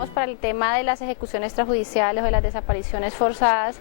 digamos, para el tema de las ejecuciones extrajudiciales o de las desapariciones forzadas,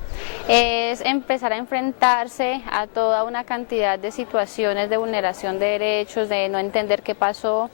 es empezar a enfrentarse a toda una cantidad de situaciones de vulneración de derechos, de no entender qué pasó.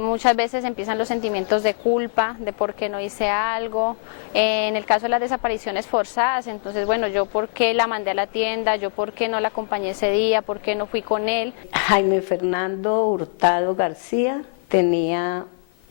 Muchas veces empiezan los sentimientos de culpa, de por qué no hice algo. En el caso de las desapariciones forzadas, entonces, bueno, yo por qué la mandé a la tienda, yo por qué no la acompañé ese día, por qué no fui con él. Jaime Fernando Hurtado García tenía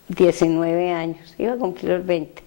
19 años, iba a cumplir los 20.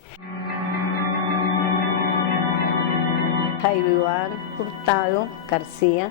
Jairo Iván Hurtado García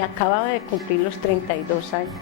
acababa de cumplir los 32 años,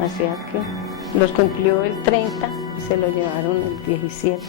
así que los cumplió el 30 y se lo llevaron el 17.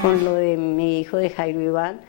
Con lo de mi hijo de Jairo Iván,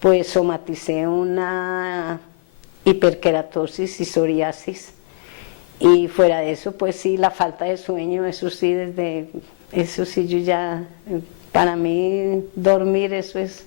pues somaticé una hiperkeratosis y psoriasis. Y fuera de eso, pues sí, la falta de sueño, eso sí, yo ya, para mí dormir, eso es,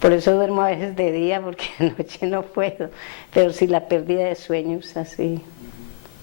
por eso duermo a veces de día, porque de noche no puedo, pero sí la pérdida de sueños, así,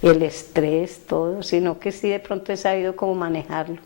el estrés, todo, sino que sí de pronto he sabido cómo manejarlo.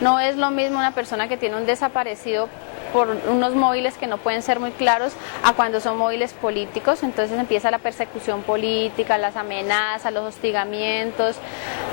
No es lo mismo una persona que tiene un desaparecido por unos móviles que no pueden ser muy claros a cuando son móviles políticos, entonces empieza la persecución política, las amenazas, los hostigamientos,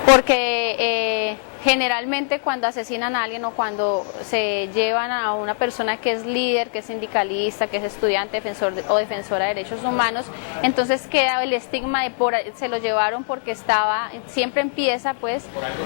porque generalmente cuando asesinan a alguien o cuando se llevan a una persona que es líder, que es sindicalista, que es estudiante, defensor o defensora de derechos humanos, entonces queda el estigma de se lo llevaron porque estaba, siempre empieza pues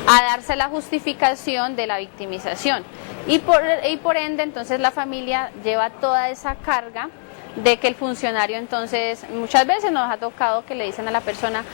a darse la justificación de la victimización y por ende entonces la familia lleva toda esa carga de que el funcionario entonces, muchas veces nos ha tocado que le dicen a la persona,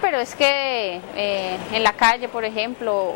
pero es que en la calle, por ejemplo,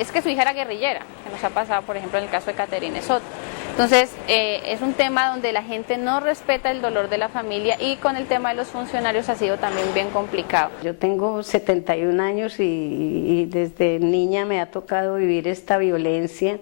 es que su hija era guerrillera, que nos ha pasado, por ejemplo, en el caso de Caterine Soto. Entonces, es un tema donde la gente no respeta el dolor de la familia y con el tema de los funcionarios ha sido también bien complicado. Yo tengo 71 años y desde niña me ha tocado vivir esta violencia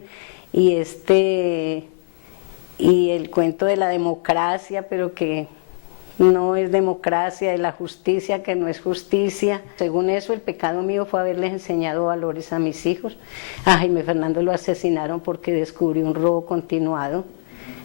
y y el cuento de la democracia, pero que no es democracia, de la justicia, que no es justicia. Según eso, el pecado mío fue haberles enseñado valores a mis hijos. A Jaime Fernando lo asesinaron porque descubrió un robo continuado.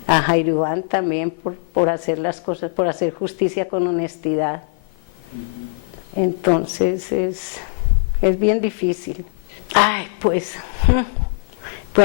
A Jairo Iván también por hacer las cosas, por hacer justicia con honestidad. Entonces es bien difícil. Pues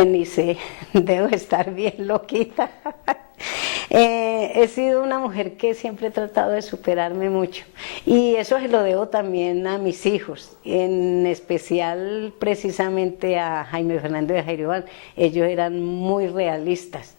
ni sé, debo estar bien loquita. He sido una mujer que siempre he tratado de superarme mucho y eso se lo debo también a mis hijos, en especial precisamente a Jaime Fernando y a Jairo Iván. Ellos eran muy realistas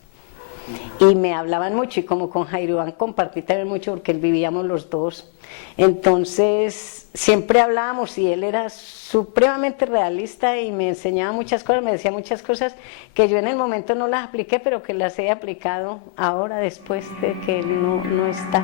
y me hablaban mucho y como con Jairo Iván compartí también mucho porque él vivíamos los dos, entonces siempre hablábamos y él era supremamente realista y me enseñaba muchas cosas, me decía muchas cosas que yo en el momento no las apliqué, pero que las he aplicado ahora después de que él no está.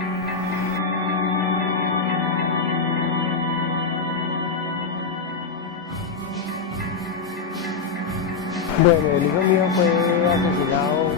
Bueno, el hijo mío fue asesinado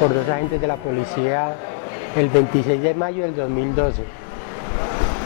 por 2 agentes de la policía el 26 de mayo del 2012,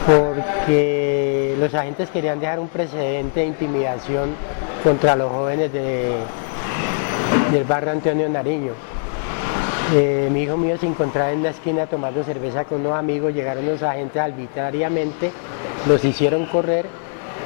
porque los agentes querían dejar un precedente de intimidación contra los jóvenes del barrio Antonio Nariño. Mi hijo mío se encontraba en una esquina tomando cerveza con unos amigos, llegaron los agentes arbitrariamente, los hicieron correr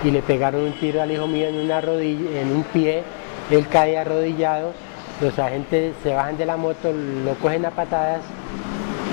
y le pegaron un tiro al hijo mío en una rodilla, en un pie, él cae arrodillado. Los agentes se bajan de la moto, lo cogen a patadas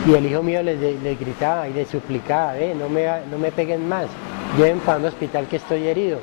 y el hijo mío les gritaba y les suplicaba, no me peguen más, lleven para un hospital que estoy herido.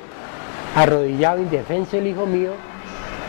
Arrodillado, indefenso el hijo mío,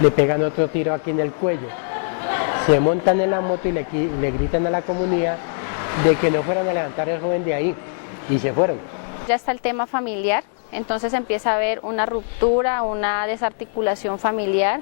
le pegan otro tiro aquí en el cuello. Se montan en la moto y le gritan a la comunidad de que no fueran a levantar al joven de ahí y se fueron. Ya está el tema familiar, entonces empieza a haber una ruptura, una desarticulación familiar.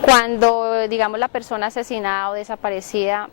Cuando, digamos, la persona asesinada o desaparecida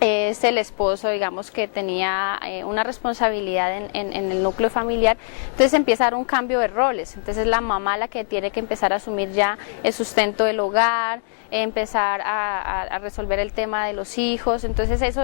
es el esposo, digamos, que tenía una responsabilidad en el núcleo familiar. Entonces empieza a dar un cambio de roles. Entonces es la mamá la que tiene que empezar a asumir ya el sustento del hogar, empezar a resolver el tema de los hijos. Entonces eso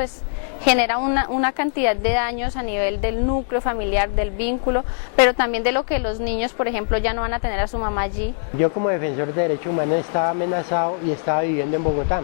genera una cantidad de daños a nivel del núcleo familiar, del vínculo, pero también de lo que los niños, por ejemplo, ya no van a tener a su mamá allí. Yo como defensor de derechos humanos estaba amenazado y estaba viviendo en Bogotá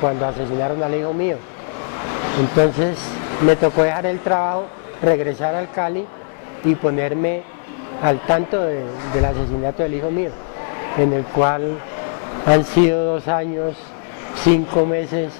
cuando asesinaron al hijo mío. Entonces me tocó dejar el trabajo, regresar al Cali y ponerme al tanto del asesinato del hijo mío, en el cual han sido 2 años, 5 meses,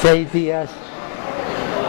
6 días,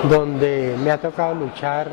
donde me ha tocado luchar,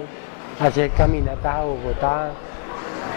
hacer caminatas a Bogotá,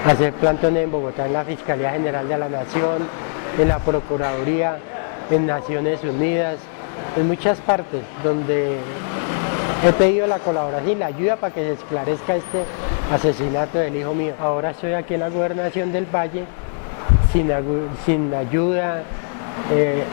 hacer plantones en Bogotá en la Fiscalía General de la Nación, en la Procuraduría, en Naciones Unidas, en muchas partes donde he pedido la colaboración y la ayuda para que se esclarezca este asesinato del hijo mío. Ahora estoy aquí en la Gobernación del Valle sin ayuda,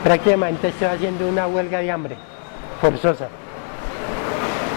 prácticamente estoy haciendo una huelga de hambre forzosa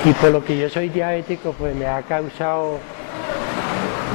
y por lo que yo soy diabético pues me ha causado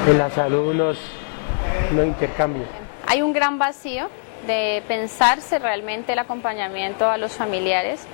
en la salud unos intercambios. Hay un gran vacío de pensarse realmente el acompañamiento a los familiares,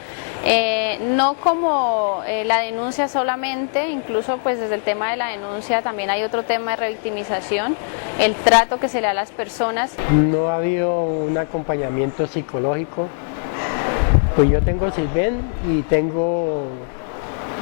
no como la denuncia solamente, incluso pues desde el tema de la denuncia también hay otro tema de revictimización, el trato que se le da a las personas. No ha habido un acompañamiento psicológico, pues yo tengo Sisbén y tengo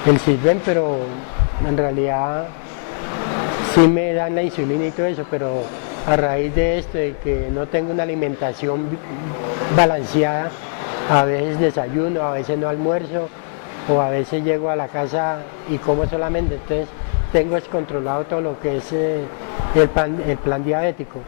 el Sisbén, pero en realidad sí me dan la insulina y todo eso, pero a raíz de esto, de que no tengo una alimentación balanceada, a veces desayuno, a veces no almuerzo, o a veces llego a la casa y como solamente, entonces tengo descontrolado todo lo que es el plan diabético.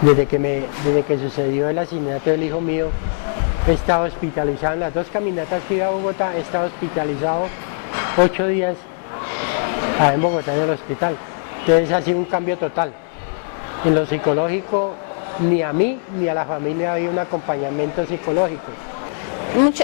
Desde que sucedió el asesinato del hijo mío, he estado hospitalizado en las 2 caminatas que iba a Bogotá, he estado hospitalizado 8 días en Bogotá en el hospital. Entonces ha sido un cambio total. En lo psicológico, ni a mí ni a la familia había un acompañamiento psicológico.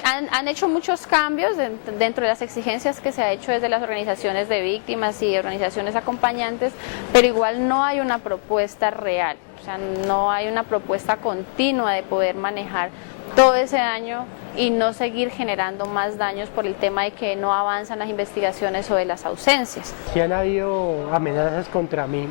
Han hecho muchos cambios dentro de las exigencias que se ha hecho desde las organizaciones de víctimas y organizaciones acompañantes, pero igual no hay una propuesta real, o sea, no hay una propuesta continua de poder manejar todo ese daño y no seguir generando más daños por el tema de que no avanzan las investigaciones o de las ausencias. Si han habido amenazas contra mí,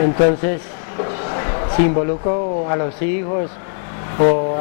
entonces si involucro a los hijos o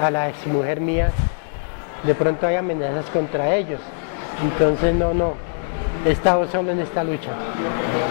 a la exmujer mía, de pronto hay amenazas contra ellos. Entonces no, he estado solo en esta lucha.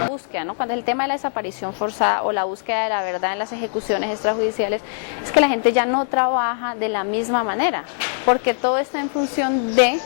Búsqueda, ¿no? Cuando el tema de la desaparición forzada o la búsqueda de la verdad en las ejecuciones extrajudiciales, es que la gente ya no trabaja de la misma manera, porque todo está en función de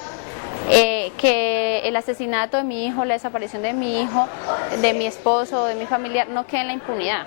que el asesinato de mi hijo, la desaparición de mi hijo, de mi esposo, de mi familiar, no quede en la impunidad.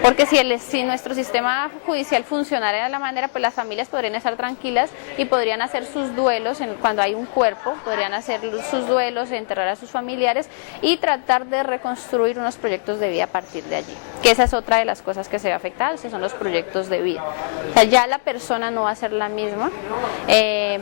Porque si nuestro sistema judicial funcionara de la manera, pues las familias podrían estar tranquilas y podrían hacer sus duelos cuando hay un cuerpo, podrían hacer sus duelos, enterrar a sus familiares y tratar de reconstruir unos proyectos de vida a partir de allí. Que esa es otra de las cosas que se ve afectada, que son los proyectos de vida. O sea, ya la persona no va a ser la misma,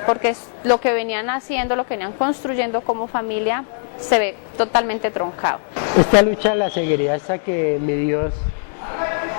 porque lo que venían haciendo, lo que venían construyendo como familia, se ve totalmente truncado. Esta lucha la seguiré hasta que mi Dios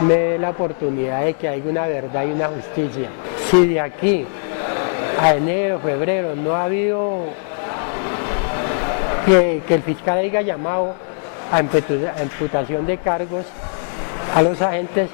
me dé la oportunidad de que haya una verdad y una justicia. Si de aquí a enero, febrero no ha habido que el fiscal haya llamado a imputación de cargos a los agentes,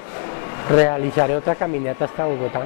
realizaré otra caminata hasta Bogotá.